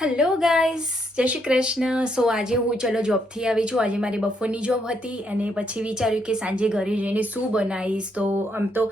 Hello guys, જય શ્રી કૃષ્ણ. સો આજે હું ચલો જોબથી આવી છું. આજે મારી બપોરની જોબ હતી અને પછી વિચાર્યું કે સાંજે ઘરે જઈને શું બનાવીશ. તો આમ તો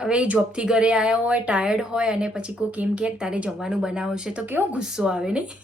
હવે જોબથી ઘરે આવ્યા હોય, ટાયર્ડ હોય અને પછી કોઈ કેમ કે તારે જમવાનું બનાવવું છે તો કેવો ગુસ્સો આવે નહીં.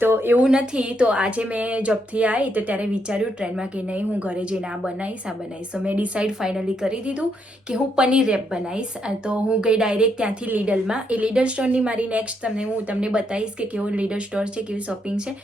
તો એવું નથી. તો આજે મેં જોબથી આવી તો ત્યારે વિચાર્યું ટ્રેનમાં કે નહીં, હું ઘરે જઈને આ બનાવીશ. તો મેં ડિસાઈડ ફાઇનલી કરી દીધું કે હું પનીર રેપ બનાવીશ. તો હું ગઈ ડાયરેક્ટ ત્યાંથી લીડલમાં. એ લીડલ સ્ટોરની મારી નેક્સ્ટ હું તમને બતાવીશ કે કેવો લીડલ સ્ટોર છે, કેવી શોપિંગ છે.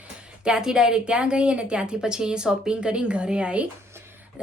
ત્યાંથી ડાયરેક્ટ ત્યાં ગઈ અને ત્યાંથી પછી અહીંયા શોપિંગ કરીને ઘરે આવી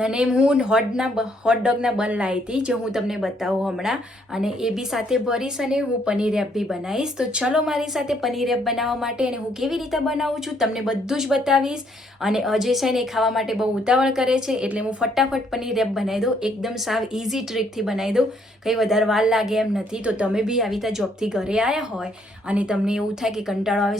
અને હું હોટડોગના બન લાવી હતી, જે હું તમને બતાવું હમણાં. અને એ બી સાથે ભરીશ અને હું પનીર રેપ બી બનાવીશ. તો ચલો મારી સાથે પનીર રેપ બનાવવા માટે અને હું કેવી રીતે બનાવું છું તમને બધું જ બતાવીશ. અને અજય છે ને એ ખાવા માટે બહુ ઉતાવળ કરે છે, એટલે હું ફટાફટ પનીર રેપ બનાવી દઉં. એકદમ સાવ ઇઝી ટ્રીકથી બનાવી દઉં, કંઈ વધારે વાર લાગે એમ નથી. તો તમે બી આવી રીતે જોબથી ઘરે આવ્યા હોય અને તમને એવું થાય કે કંટાળો આવે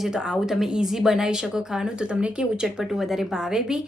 છે, તો આવું તમે ઇઝી બનાવી શકો ખાવાનું. તો તમને કેવું ચટપટું વધારે ભાવે બી,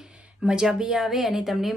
મજા બી આવે અને તમને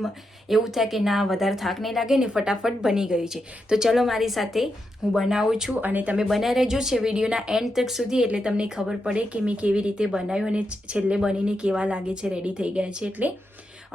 એવું થાય કે ના વધારે થાક નહીં લાગે ને ફટાફટ બની ગયું છે. તો ચલો મારી સાથે હું બનાવું છું અને તમે બનાવી રહેજો છે વિડીયોના એન્ડ તક સુધી, એટલે તમને ખબર પડે કે મેં કેવી રીતે બનાવ્યું અને છેલ્લે બનીને કેવા લાગે છે, રેડી થઈ ગયા છે એટલે.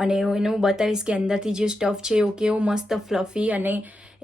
અને એને હું બતાવીશ કે અંદરથી જે સ્ટફ છે એવું કેવું મસ્ત ફ્લફી અને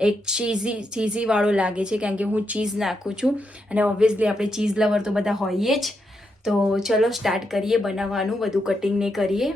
એક ચીઝીવાળો લાગે છે, કારણ કે હું ચીઝ નાખું છું અને ઓબ્વિયસલી આપણે ચીઝ લવર તો બધા હોઈએ જ. તો ચલો સ્ટાર્ટ કરીએ બનાવવાનું, બધું કટિંગ ને કરીએ.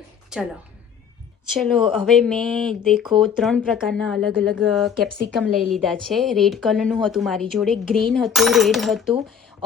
ચલો હવે મેં દેખો 3 પ્રકારના અલગ અલગ કેપ્સિકમ લઈ લીધા છે. રેડ કલરનું હતું મારી જોડે, ગ્રીન હતું, રેડ હતું,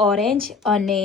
ઓરેન્જ અને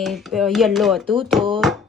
યલો હતું. તો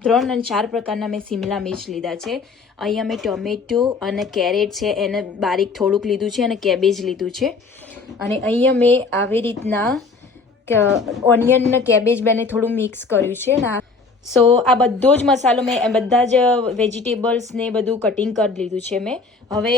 3 અને 4 પ્રકારના મેં શિમલા મિર્ચ લીધા છે. અહીંયા મેં ટોમેટો અને કેરેટ છે એને બારીક થોડુંક લીધું છે અને કેબેજ લીધું છે. અને અહીંયા મેં આવી રીતના ઓનિયન ને કેબેજ બંને થોડું મિક્સ કર્યું છે. સો આ બધો જ મસાલો મેં બધા જ વેજીટેબલ્સ ને બધું કટિંગ કરી લીધું છે મેં. હવે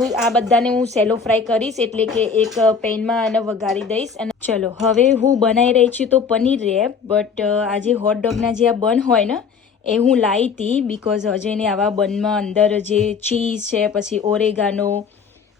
હું આ બધાને હું સેલો ફ્રાય કરીશ, એટલે કે એક પેનમાં એને વઘારી દઈશ. અને ચલો હવે હું બનાવી રહી છું તો પનીર રેપ. બટ આજે હોટડોગના જે આ બન હોય ને એ હું લાવી હતી, બિકોઝ અજયને આવા બનમાં અંદર જે ચીઝ છે, પછી ઓરેગાનો,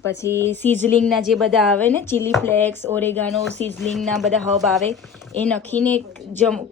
પછી સિઝલિંગના જે બધા આવે ને, ચીલી ફ્લેક્સ, ઓરેગાનો, સિઝલિંગના બધા હબ આવે, એ નાખીને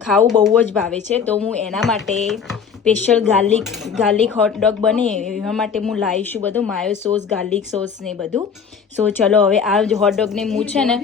ખાવું બહુ જ ભાવે છે. તો હું એના માટે સ્પેશિયલ ગાર્લિક હોટડોગ બને એના માટે હું લાવીશું બધું માયો સોસ, ગાર્લિક સોસ ને બધું. સો ચલો હવે આ હોટડોગને હું છે ને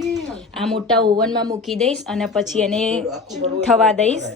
આ મોટા ઓવનમાં મૂકી દઈશ અને પછી એને થવા દઈશ.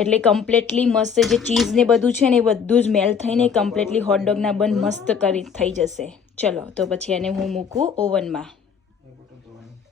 એટલે કમ્પ્લીટલી મસ્ત જે ચીઝ ને બધું છે ને એ બધું જ મેલ્ટ થઈને કમ્પ્લીટલી હોટડોગના બન મસ્ત થઈ જશે. ચલો તો પછી એને હું મૂકું ઓવનમાં.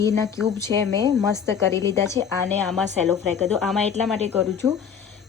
એના ક્યુબ છે મેં મસ્ત કરી લીધા છે. આને આમાં સેલો ફ્રાય કરી દો. આમાં એટલા માટે કરું છું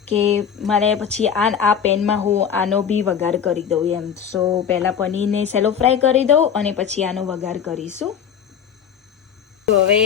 કે મારે પછી આ પેનમાં હું આનો બી વઘાર કરી દઉં એમ. સો પહેલાં પનીરને સેલો ફ્રાય કરી દઉં અને પછી આનો વઘાર કરીશું. તો હવે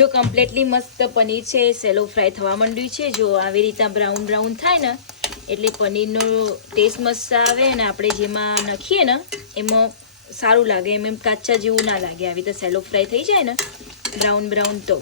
જો કમ્પ્લીટલી મસ્ત પનીર છે એ સેલો ફ્રાય થવા માંડ્યું છે. જો આવી રીતના બ્રાઉન થાય ને એટલે પનીરનો ટેસ્ટ મસ્ત આવે અને આપણે જેમાં નાખીએ ને એમાં સારું લાગે, એમ કાચા જેવું ના લાગે. આવી રીતે સેલો ફ્રાય થઈ જાય ને બ્રાઉન તો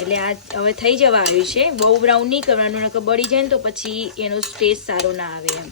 એટલે આ હવે થઈ જવા આવ્યું છે. બહુ બ્રાઉન નહીં કરવાનું, નકર બળી જાય ને તો પછી એનો ટેસ્ટ સારો ના આવે એમ.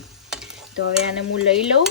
તો હવે આને હું લઈ લઉં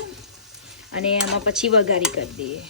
અને આમાં પછી વઘારી કરી દઈએ.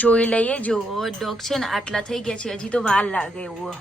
જોઈ લઈએ. જો ડોગ છે ને આટલા થઈ ગયા છે, હજી તો વાર લાગે એવું.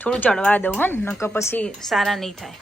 થોડું ચડવા દઉં હે, નકર પછી સારા નહીં થાય.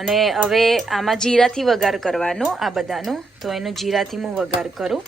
અને હવે આમાં જીરાથી વઘાર કરવાનો આ બધાનો. તો એનો જીરાથી હું વઘાર કરું.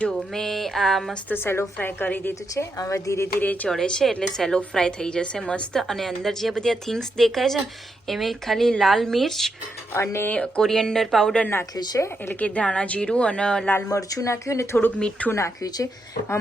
જો મેં આ મસ્ત સેલો ફ્રાય કરી દીધું છે. હવે ધીરે ધીરે ચડે છે એટલે સેલો ફ્રાય થઈ જશે મસ્ત. અને અંદર જે બધી થિંગ્સ દેખાય છે એ મેં ખાલી લાલ મિર્ચ અને કોરિએન્ડર પાવડર નાખ્યું છે, એટલે કે ધાણા જીરું અને લાલ મરચું નાખ્યું અને થોડુંક મીઠું નાખ્યું છે.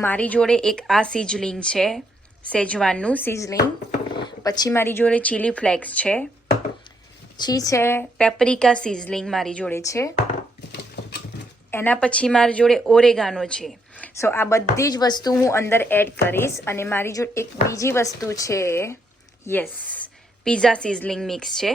મારી જોડે એક આ સિઝલિંગ છે, સેજવાનનું સિઝલિંગ. પછી મારી જોડે ચીલી ફ્લેક્સ છે, પેપરિકા સિઝલિંગ મારી જોડે છે. એના પછી મારી જોડે ઓરેગાનો છે. સો આ બધી જ વસ્તુ હું અંદર એડ કરીશ. અને મારી જોડે એક બીજી વસ્તુ છે, યસ, પિઝા સિઝલિંગ મિક્સ છે,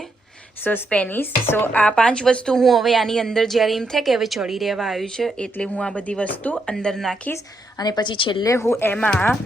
સો સ્પેનિશ. સો આ 5 વસ્તુ હું હવે આની અંદર જ્યારે એમ થાય કે હવે ચડી રહેવા આવ્યું છે એટલે હું આ બધી વસ્તુ અંદર નાખીશ. અને પછી છેલ્લે હું એમાં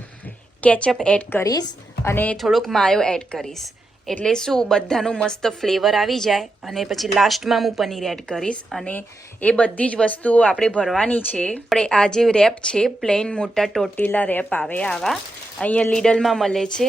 કેચઅપ એડ કરીશ અને થોડોક માયો એડ કરીશ. એટલે શું બધાનું મસ્ત ફ્લેવર આવી જાય. અને પછી લાસ્ટમાં હું પનીર એડ કરીશ. અને એ બધી જ વસ્તુઓ આપણે ભરવાની છે. આપણે આ જે રેપ છે પ્લેન મોટા ટોર્ટિલા રેપ આવે આવા, અહીંયા લીડલમાં મળે છે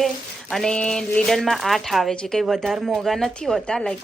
અને લીડલમાં 8 આવે છે, કંઈ વધારે મોંઘા નથી હોતા. લાઈક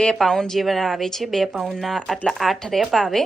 2 પાઉન્ડ જેવા આવે છે. 2 પાઉન્ડના આટલા 8 રેપ આવે.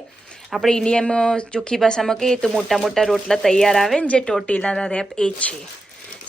આપણે ઇન્ડિયામાં ચોખ્ખી ભાષામાં કહીએ તો મોટા મોટા રોટલા તૈયાર આવે ને, જે ટોર્ટિલાના રેપ એ જ છે.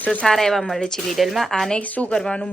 સો સારા એવા મળે છે લીડલમાં. આને શું કરવાનું,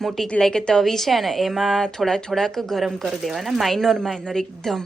મોટી લાઈક તવી છે ને એમાં થોડાક ગરમ કરી દેવાના, માઇનર એકદમ.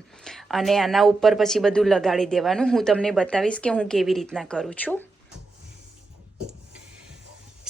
અને આના ઉપર પછી બધું લગાડી દેવાનું. હું તમને બતાવીશ કે હું કેવી રીતના કરું છું.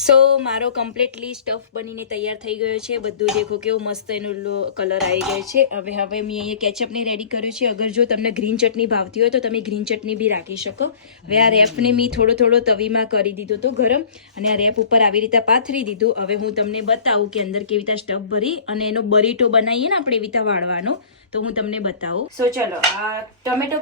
સો મારો કમ્પ્લીટલી સ્ટફ બનીને તૈયાર થઈ ગયો છે. બધું દેખો કેવો મસ્ત એનો કલર આવી ગયો છે. હવે મેં અહીંયા કેચઅપને રેડી કર્યું છે. અગર જો તમને ગ્રીન ચટણી ભાવતી હોય તો તમે ગ્રીન ચટણી બી રાખી શકો. હવે આ રેપને મેં થોડો તવીમાં કરી દીધો તો ગરમ, અને આ રેપ ઉપર આવી રીતે પાથરી દીધું. હવે હું તમને બતાવું કે અંદર કેવી રીતે સ્ટફ ભરી અને એનો બરીટો બનાવીએ ને આપણે એવી રીતે વાળવાનો, તો હું તમને બતાવું. સો ચલો, આ ટોમેટો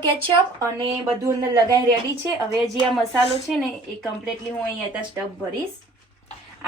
કેચઅપ અને બધું અંદર લગાવી રેડી છે. હવે જે આ મસાલો છે ને એ કમ્પ્લીટલી હું અહીંયા સ્ટફ ભરીશ.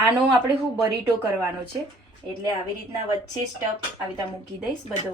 આનો આપણે શું બરીટો કરવાનો છે, એટલે આવી રીતના વચ્ચે સ્ટફ આવી રીતના મૂકી દઈશ બધો.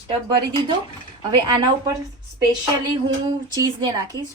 સ્ટફ ભરી દીધો. હવે આના ઉપર સ્પેશિયલી હું ચીઝને નાખીશ.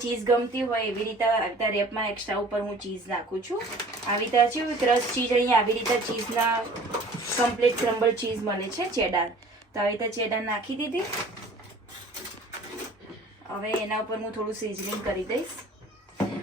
ચીઝ ગમતી હોય એવી રીતે રેપમાં એક્સ્ટ્રા ઉપર હું ચીઝ નાખું છું. આવી રીતે છે ક્રશ ચીઝ, અહીંયા આવી રીતે ચીઝના કમ્પ્લીટ ક્રમ્બલ ચીઝ મળે છે, ચેડાર. તો આવી રીતે ચેડાર નાખી દીધી. હવે એના ઉપર હું થોડું સિઝલિંગ કરી દઈશ.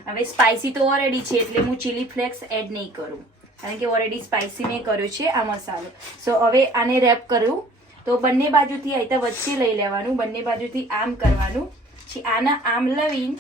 હવે સ્પાઇસી તો ઓલરેડી છે એટલે હું ચીલી ફ્લેક્સ એડ નહીં કરું, કારણ કે ઓલરેડી સ્પાઇસી મેં કર્યો છે આ મસાલો. સો હવે આને રેપ કરું તો બંને બાજુથી આવી રીતે વચ્ચે લઈ લેવાનું, બંને બાજુથી આમ કરવાનું. પછી આના આમ લઈને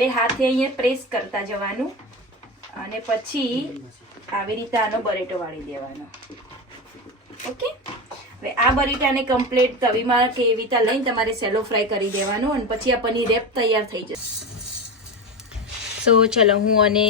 2 હાથે અહીંયા પ્રેસ કરતા જવાનું, અને પછી આવી રીતે આનો બરેટો વાળી દેવાનો. ઓકે, હવે આ બરીટાને કમ્પ્લીટ તવીમાં કે એવી રીતે લઈને તમારે સેલો ફ્રાય કરી દેવાનો, અને પછી આ પનીર રેપ તૈયાર થઈ જશે. સો ચલો, હું આને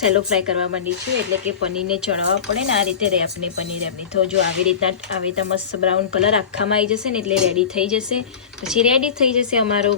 સેલો ફ્રાય કરવા માંડી છું, એટલે કે પનીરને ચડાવવા પડે ને આ રીતે રેપને, પનીર રેપની. તો જો આવી રીતે મસ્ત બ્રાઉન કલર આખામાં આવી જશે ને એટલે રેડી થઈ જશે. પછી રેડી થઈ જશે અમારો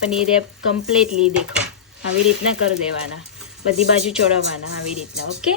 પનીર રેપ કમ્પ્લીટલી. દેખો આવી રીતના કરી દેવાના, બધી બાજુ ચડાવવાના આવી રીતના. ઓકે,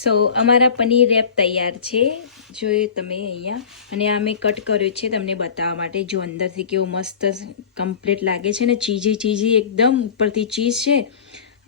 સો અમારા પનીર રેપ તૈયાર છે, જોયું તમે અહીંયા. અને આ મેં કટ કર્યું છે તમને બતાવવા માટે. જો અંદરથી કેવું મસ્ત કમ્પ્લીટ લાગે છે ને, ચીઝી એકદમ, ઉપરથી ચીઝ છે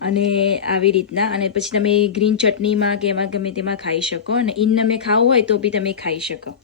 અને આવી રીતના. અને પછી તમે ગ્રીન ચટણીમાં કે એમાં ગમે તેમાં ખાઈ શકો, અને ઇનમે ખાવું હોય તો બી તમે ખાઈ શકો.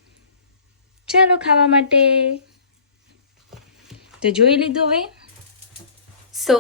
ચાલો ખાવા માટે. તો જોઈ લીધું હવે. સો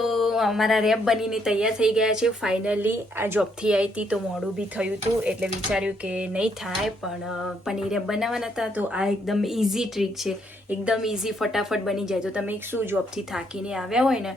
અમારા રેપ બનીને તૈયાર થઈ ગયા છે ફાઇનલી. આ જોબથી આવી હતી તો મોડું બી થયું હતું, એટલે વિચાર્યું કે નહીં થાય, પણ પનીર રેપ બનાવવાના હતા. તો આ એકદમ ઇઝી ટ્રીક છે, એકદમ ઇઝી, ફટાફટ બની જાય. તો તમે શું જોબથી થાકીને આવ્યા હોય ને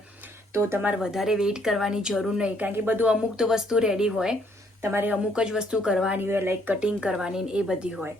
તો તમારે વધારે વેઇટ કરવાની જરૂર નહીં, કારણ કે બધું અમુક તો વસ્તુ રેડી હોય, તમારે અમુક જ વસ્તુ કરવાની હોય, લાઈક કટિંગ કરવાની એ બધી હોય.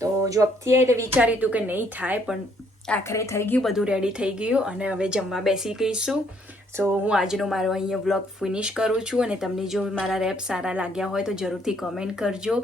તો જોબથી એટલે વિચાર્યું હતું કે નહીં થાય, પણ આખરે થઈ ગયું, બધું રેડી થઈ ગયું, અને હવે જમવા બેસી ગઈશું. સો હું આજનો મારો અહીંયા વ્લોગ ફિનિશ કરું છું, અને તમને જો મારા રેપ સારા લાગ્યા હોય તો જરૂરથી કમેન્ટ કરજો,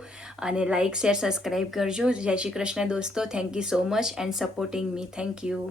અને લાઇક શેર સબસ્ક્રાઈબ કરજો. જય શ્રી કૃષ્ણ દોસ્તો. Thank you so much and supporting me. Thank you.